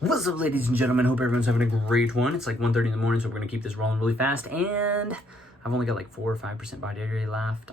What's up, ladies and gentlemen? Hope everyone's having a great one. It's like 1:30 in the morning, so we're gonna keep this rolling really fast. And I've only got like 4 or 5% battery left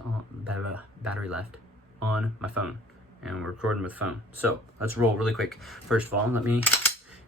on my phone, and we're recording with phone. So let's roll really quick. First of all, let me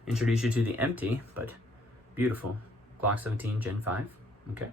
introduce you to the empty but beautiful Glock 17 Gen 5. Okay,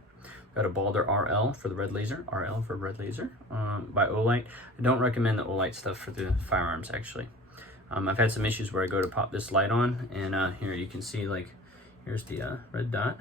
got a Balder RL for the red laser. RL for red laser by Olight. I don't recommend the Olight stuff for the firearms actually. I've had some issues where I go to pop this light on, and here you can see, like, here's the red dot.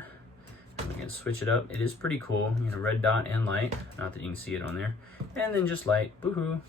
And we can switch it up. It is pretty cool, you know, red dot and light. Not that you can see it on there. And then just light, boohoo.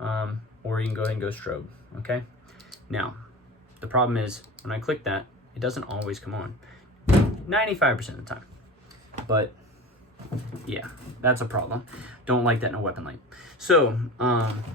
Or you can go ahead and go strobe, okay? Now, the problem is, when I click that, it doesn't always come on. 95% of the time. But, yeah, that's a problem. Don't like that in a weapon light. So,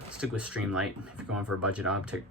stick with Streamlight if you're going for a budget option.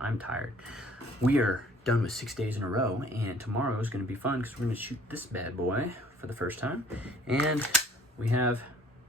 I'm tired. We are done with 6 days in a row, and tomorrow is going to be fun because we're going to shoot this bad boy for the first time. And we have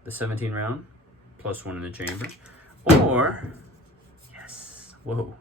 the 17 round plus 1 in the chamber. Or, yes, whoa,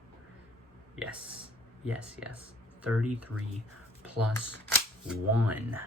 yes, 33 plus 1.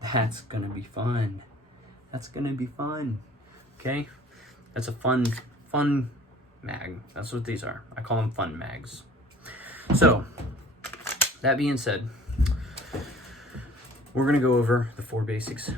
That's gonna be fun. That's gonna be fun. Okay, that's a fun mag. That's what these are. I call them fun mags. So that being said, we're gonna go over the 4 basics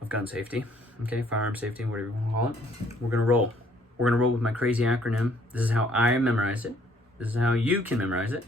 of gun safety. Okay, firearm safety, whatever you want to call it. We're gonna roll. We're gonna roll with my crazy acronym. This is how I memorized it. This is how you can memorize it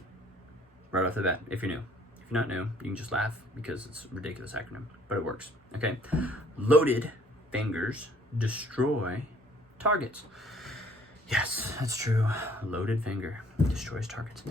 right off the bat if you're new. If you're not new, you can just laugh because it's a ridiculous acronym, but it works, okay? Loaded fingers destroy targets. Yes, that's true. Loaded finger destroys targets.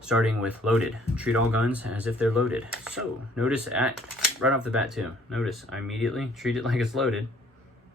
Starting with loaded. Treat all guns as if they're loaded. So, notice right off the bat too. Notice I immediately treat it like it's loaded,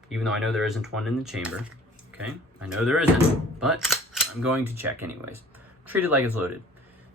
even though I know there isn't one in the chamber, okay? I know there isn't, but I'm going to check anyways. Treat it like it's loaded.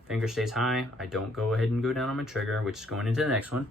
Finger stays high. I don't go ahead and go down on my trigger, which is going into the next one.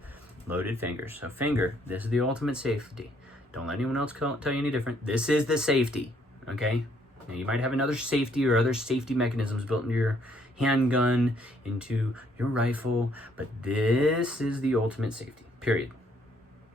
Loaded fingers. So finger, this is the ultimate safety. Don't let anyone else tell you any different. This is the safety, okay? Now you might have another safety or other safety mechanisms built into your handgun, into your rifle, but this is the ultimate safety, period.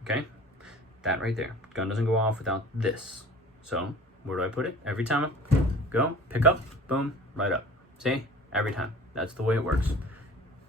Okay? That right there. Gun doesn't go off without this. So where do I put it? Every time I go, pick up, boom, right up. See? Every time. That's the way it works.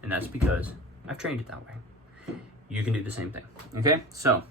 And that's because I've trained it that way. You can do the same thing. Okay? So,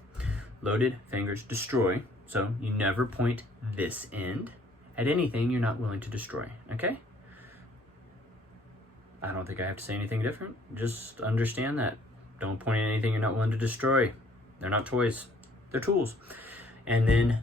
loaded fingers destroy. So, you never point this end at anything you're not willing to destroy. Okay? I don't think I have to say anything different. Just understand that. Don't point at anything you're not willing to destroy. They're not toys. They're tools. And then,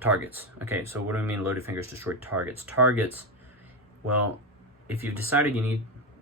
targets. Okay, so what do we mean loaded fingers destroy targets? Targets, well, if you've decided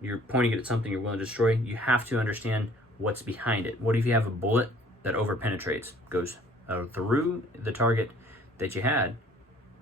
you're pointing it at something you're willing to destroy, you have to understand what's behind it. What if you have a bullet that over-penetrates, goes through the target that you had,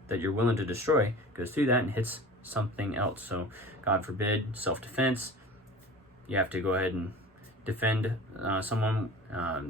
that you're willing to destroy, goes through that and hits something else. So, God forbid, self-defense, you have to go ahead and defend someone.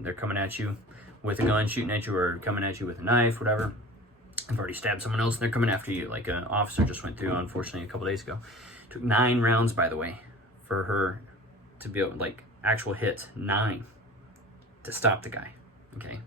They're coming at you with a gun, shooting at you, or coming at you with a knife, whatever. I've already stabbed someone else and they're coming after you. Like an officer just went through, unfortunately, a couple days ago. Took 9 rounds, by the way, for her to be able, like, actual hits. 9 to stop the guy. Okay?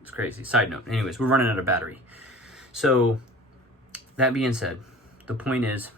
It's crazy. Side note. Anyways, we're running out of battery. So, that being said, the point is,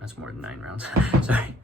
that's more than 9 rounds. Sorry.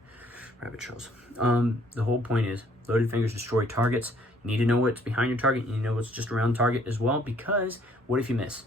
Rabbit trails. The whole point is, loaded fingers destroy targets. You need to know what's behind your target. You need to know what's just around target as well, because what if you miss?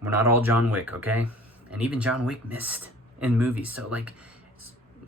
We're not all John Wick, okay? And even John Wick missed in movies. So, like,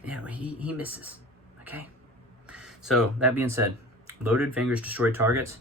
you know, he misses, okay? So, that being said, loaded fingers destroy targets.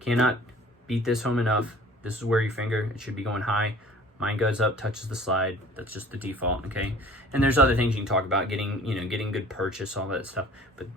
Cannot beat this home enough. This is where your finger, it should be going high. Mine goes up, touches the slide. That's just the default, okay? And there's other things you can talk about, getting good purchase, all that stuff. But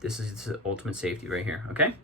this is the ultimate safety right here, okay?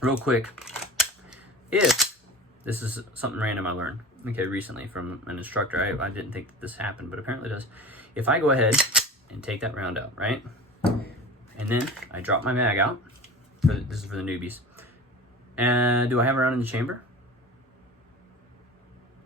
Real quick, if this is something random I learned, okay, recently from an instructor. I didn't think that this happened, but apparently it does. If I go ahead and take that round out, right? And then I drop my mag out. This is for the newbies. And do I have a round in the chamber?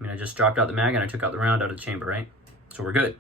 mean, I just dropped out the mag and I took out the round out of the chamber, right? So we're good.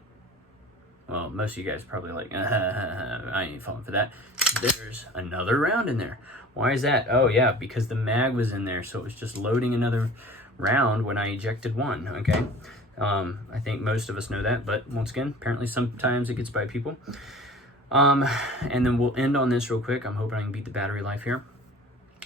Well, most of you guys are probably like, I ain't falling for that. There's another round in there. Why is that? Oh, yeah, because the mag was in there, so it was just loading another round when I ejected one, okay? I think most of us know that, but once again, apparently sometimes it gets by people. And then we'll end on this real quick. I'm hoping I can beat the battery life here.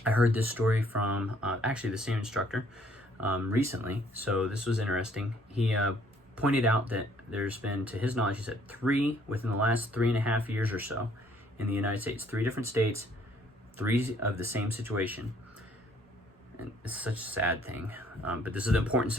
I heard this story from actually the same instructor recently, so this was interesting. He pointed out that there's been, to his knowledge, he said 3 within the last 3.5 years or so in the United States, 3 different states, 3 of the same situation. And it's such a sad thing, but this is the importance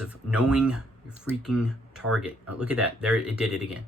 of knowing your freaking target. Oh, look at that, there it did it again.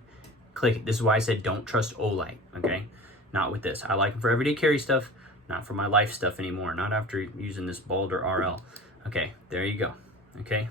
Click it. This is why I said don't trust Olight, okay? Not with this. I like them for everyday carry stuff, not for my life stuff anymore, not after using this Balder RL. Okay, there you go, okay?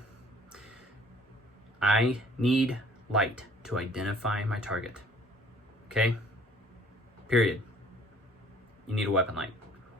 I need light to identify my target, okay? Period. You need a weapon light,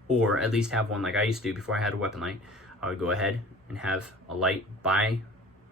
or at least have one like I used to before I had a weapon light. I would go ahead and have a light by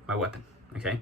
my weapon, okay?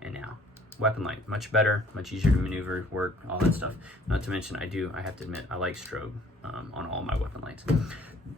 And now, weapon light, much better, much easier to maneuver, work, all that stuff. Not to mention, I have to admit, I like strobe on all my weapon lights.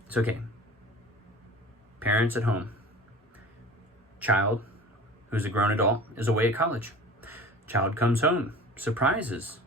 It's okay. Parents at home. Child, who's a grown adult, is away at college. Child comes home, surprises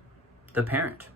the parent.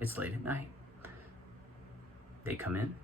It's late at night. They come in.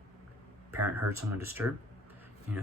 Parent heard someone disturb,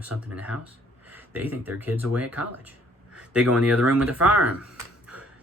something in the house. They think their kid's away at college. They go in the other room with the firearm.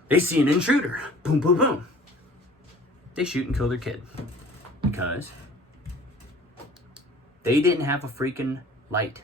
They see an intruder. Boom, boom, boom. They shoot and kill their kid because they didn't have a freaking light.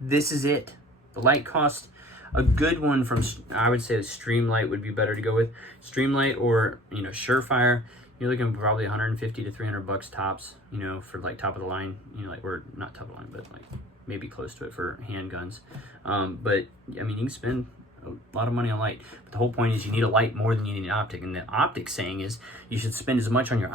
This is it. The light cost a good one from, I would say the Streamlight would be better to go with. Streamlight or, Surefire, you're looking probably 150 to 300 bucks tops, for like top of the line, or not top of the line, but like maybe close to it for handguns. But I mean, you can spend a lot of money on light. But the whole point is you need a light more than you need an optic. And the optic saying is you should spend as much on your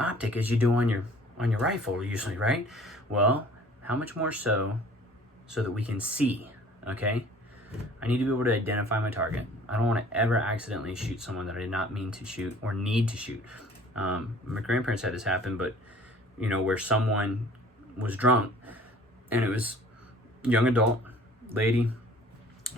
optic as you do on your rifle usually, right? Well, how much more so that we can see, okay? I need to be able to identify my target. I don't want to ever accidentally shoot someone that I did not mean to shoot or need to shoot. My grandparents had this happen, but where someone was drunk and it was young adult lady.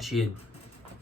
She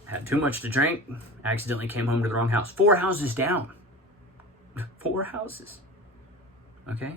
had too much to drink, accidentally came home to the wrong house. 4 houses down. 4 houses. Okay?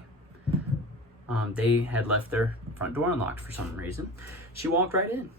They had left their front door unlocked for some reason. She walked right in.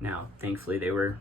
Now, thankfully, they were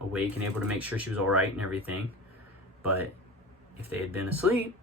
awake and able to make sure she was all right and everything. But if they had been asleep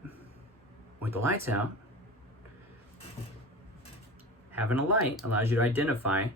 with the lights out, having a light allows you to identify.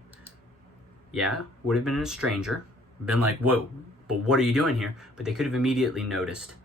Yeah, would have been a stranger, been like, whoa, but what are you doing here? But they could have immediately noticed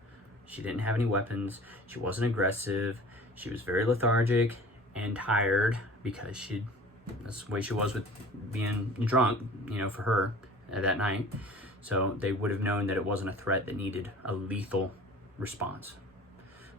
she didn't have any weapons, she wasn't aggressive, she was very lethargic and tired because that's the way she was with being drunk, for her that night. So they would have known that it wasn't a threat that needed a lethal response.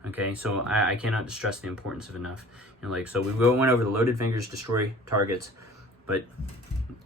Okay, so I cannot stress the importance of enough. So we went over the loaded fingers, destroy targets, but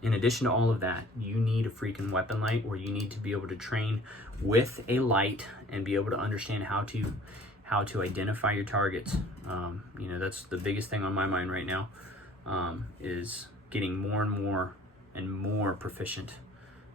in addition to all of that, you need a freaking weapon light, or you need to be able to train with a light and be able to understand how to identify your targets. That's the biggest thing on my mind right now, is getting more and more proficient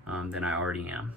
than I already am.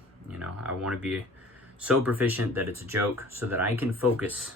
I want to be so proficient that it's a joke, so that I can focus,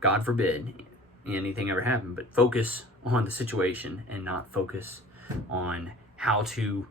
God forbid anything ever happen, but focus on the situation and not focus on how to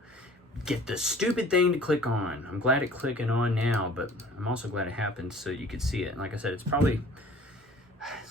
get the stupid thing to click on. I'm glad it's clicking on now, but I'm also glad it happened so you could see it. And like I said, it's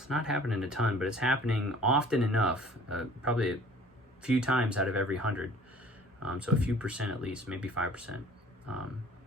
not happening a ton, but it's happening often enough, probably a few times out of every 100. So a few percent at least, maybe 5%,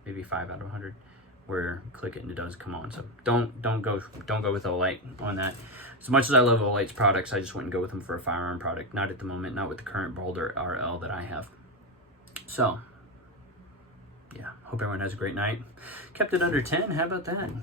maybe 5 out of 100, where click it and it does come on. So don't go with Olight on that. As much as I love Olight's products, I just wouldn't go with them for a firearm product. Not at the moment, not with the current Balder RL that I have. So, yeah, hope everyone has a great night. Kept it under 10, how about that,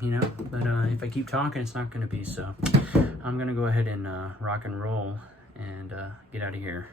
But if I keep talking, it's not going to be, so I'm going to go ahead and rock and roll and get out of here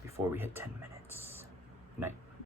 before we hit 10 minutes.